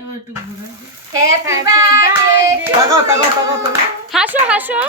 এবার একটু ঘোরা। হ্যাপি বার্থডে তাকাও তাকাও তাকাও তাকাও। হাসো হাসো।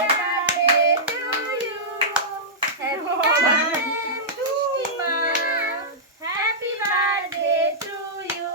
Happy birthday to you.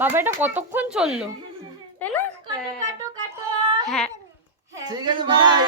বাবা এটা কতক্ষণ চললো তাই না? কাটো কাটো। হ্যাঁ ঠিক আছে ভাই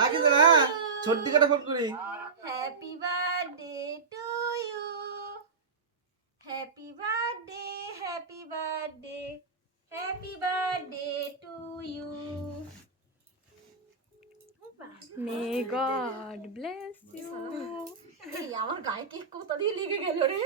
রাখি দে না, ছোট্টি কাটা ফোন করি। Happy birthday to you. Happy birthday happy birthday happy birthday to you. May God bless you. এই আমার গায়ে কেক কোথা দিয়ে লেগে গেল রে।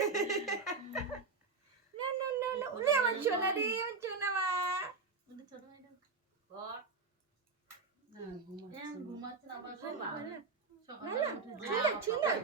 না না না না ওরে আমার সোনা রে, আমার সোনা মা।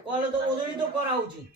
কলে তো ওদেরই তো করা উচিত।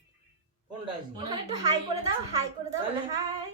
কোনটা ওখানে একটু হাই করে দাও, হাই করে দাও, হাই।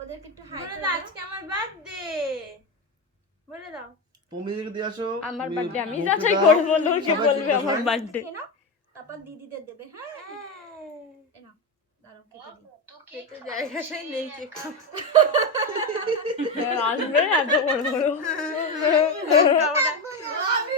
ওদেরকে একটু হাই করে দাও। আজকে আমার বার্থডে বলে দাও। তুমি দিকে দিয়ে আসো। আমার তুমি বার্থডে আমি বলতে যাচাই দাও। করবো, লোকে সবাই বলবে চিন্তা আমার করে। বার্থডে। কেন? তারপর দিদিদের দেবে। হ্যাঁ এই নাও, দাঁড়াও কেটে দিই। জায়গাটাই নেই কেক। আসবে এত বড় বড়।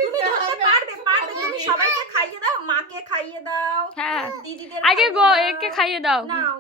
তুমি ধরতে পারবে, পারবে। তুমি সবাইকে খাইয়ে দাও, মাকে খাইয়ে দাও, হ্যাঁ দিদিদের আগে খাইয়ে গো দাও। একে খাইয়ে দাও। নাও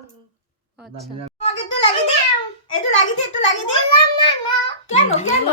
আচ্ছা আমাকে একটু লাগিয়ে দে, একটু লাগিয়ে দে, একটু লাগিয়ে দে। কেন কেন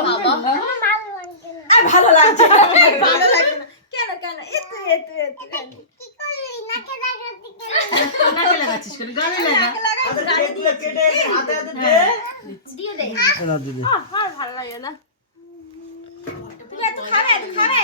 আর ভালো লাগছে না, ভালো লাগছে না কেন কেন? এত এত এত নাকে লাগাচ্ছিস কেন? গালে লাগা। কেটে কেটে হাতে হাতে দে। দিয়ে দে। না দিদি। আর ভালো লাগে না। তুমি এত খাবে, এত খাবে।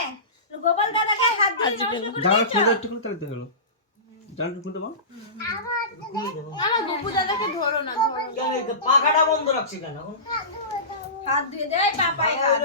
গোপাল দাদাকে হাত দিয়ে নমস্কার করে জানা দিয়েছো। খুলে একটু খুলে তাহলে তো হলো। জানা খুলতে পারো? না গপু দাদাকে ধরো না, ধরো। কেন এই পাখাটা বন্ধ রাখছি কেন এখন? হাত ধুয়ে দে পাপাই হাত।